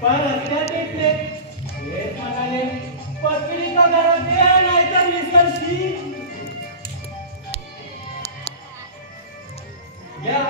पण रस्त्यात भेटले हे म्हणाले पत्रिका घरात द्या नाहीतर विसरशी या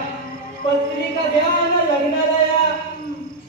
पत्रिका द्या ना लग्नाला या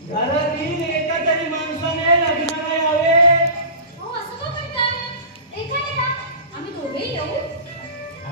घरातील एका तरी माणसाने लग्नाला यावे. हो असं का म्हणताय? एका आम्ही दोघेही येऊ.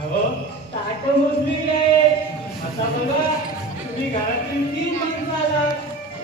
अहो ताट मोजली आहेत आता बघा तुम्ही घरातील 3 माणसं आलात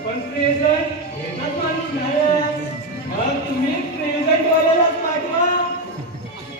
पण प्रेझेंट एकच माणूस नाही मग तुम्ही प्रेझेंट वाल्यालाच पाठवा.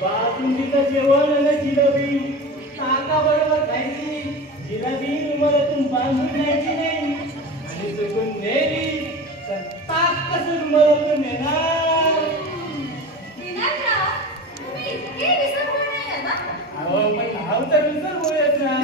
बासुंदीचं जेवण आणि जिलेबी ताका बरोबर खायची. जिलेबी रुमालातून बांधून न्यायची नाही आणि चुकून नेली तर ताक कसं रुमालातून नेणार. तुम्ही इतके विसरले नाही ना. अहो पण नाव तर विसरवूयाच ना.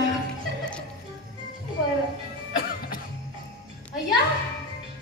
बरं अय्या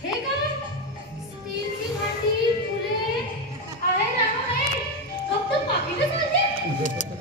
हे काय स्टीलची भांडी फुले आहे ना नाही फक्त पाकिटच होते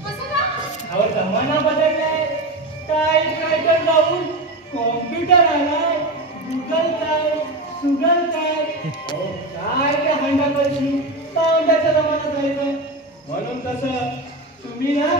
असं का. अहो जमाना बदललाय काय तर जाऊन कॉम्प्युटर आलाय गुगल काय सुगल काय अहो काय त्या हंडापाशी तांब्याचा जमाना जायचं म्हणून कसं तुम्ही ना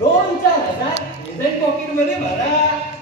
2-4 हजार प्रेझेंट पॉकेट मध्ये भरा.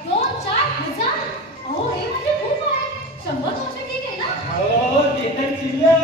2-4 हजार अहो हे म्हणजे खूप आहे. 100 वर्ष ठीक आहे ना. अहो ते तर चिल्लर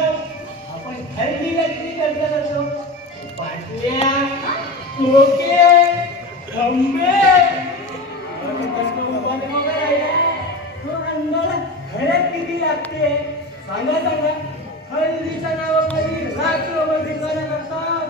आपण खरेदीला किती खर्च करतो. बाटल्या टोके खंबे घरात किती लागते सांगा. हल्लीच्या नावामध्ये रात्रभर ठिकाणा करतात.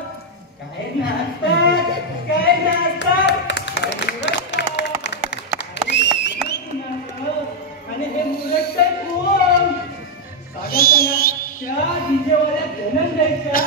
काय नाचतात आणि हे मुरट कोण सांगा त्या डीजेवाल्या धनन द्यायच्या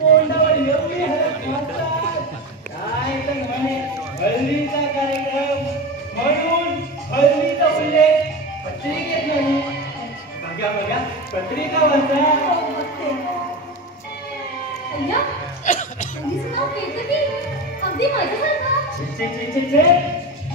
तोंडावर एवढी हरत वाटतात. काय तर म्हणे हल्लीचा कार्यक्रम म्हणून हल्लीचा उल्लेख पत्रिकेत नाही. बघा पत्रिका वाचा. अय्या तुम्हीच नाव केतकी अगदी माझ्यासारखं. छे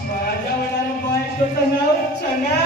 माझ्या वडिलांना बायकोचं नाव चना.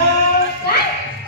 काय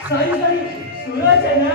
सॉरी सुलोचना.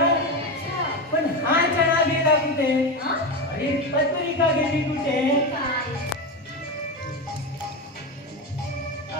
पण हा चना गेला कुठे आणि पत्रिका गेली कुठे.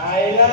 आयला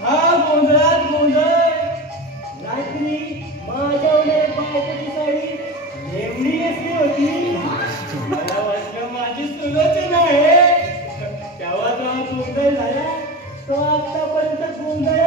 हा गोंधळात गोंधळ. रात्री माझ्या बायकोची साडी एवढी नेसली होती मला वाटलं माझी सुलोचना आहे. तेव्हा तो हा गोंधळ झाला तो आतापर्यंत गोंधळ.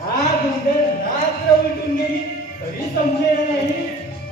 हा गोंधळ रात्र उलटून गेली तरी संपलेला नाही.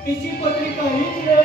तिची पत्रिका इकडे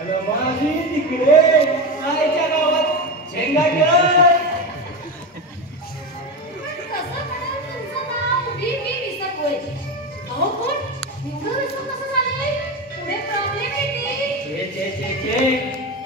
आणि माझी तिकडे आईच्या गावात झेंगा खेळ.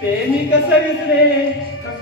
ते मी कसं विसरे.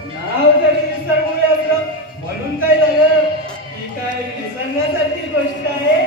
नाव जरी विसरमुळे असलं म्हणून काय झालं ही काय विसरण्यासारखी गोष्ट आहे.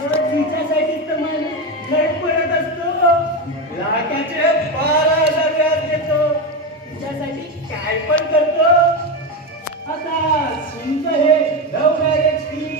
तिच्यासाठी तर माणूस धडपडत असतो. लाखाचे 12,000 व्याज देतो तिच्यासाठी काय पण करतो. आता तुमचं हे लव्ह मॅरेज की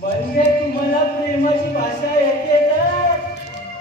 म्हणजे तुम्हाला प्रेमाची भाषा येते तर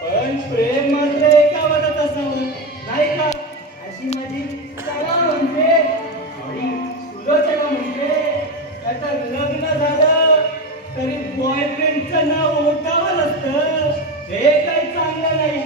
पण प्रेम मात्र एकावरच असावं नाही का. अशी माझी चला म्हणजे सुलोचना म्हणजे त्याचं लग्न झालं तरी बॉयफ्रेंडचं नाव ओटावर असतं. हे काही चांगलं नाही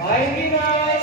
हाय की नाही.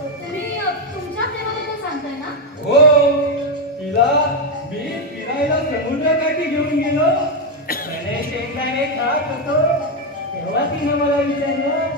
तुम्ही तुमच्या प्रेमाबद्दल सांगताय ना. हो तिला मी फिरायला समुद्रकाठी घेऊन गेलो. त्याने शेंगदाणे खात होतो तेव्हा तिनं मला विचारलं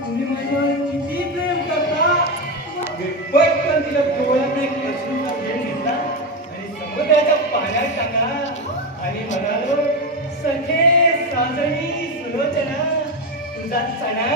तुम्ही माझ्यावर किती प्रेम करता. मी पटकन तिला डोळ्यात एक लसूणचा घेऊन घेतला आणि समुद्राच्या पाण्यात टाकला आणि म्हणालो सखे साजणी सुलोचना तुझा चणा.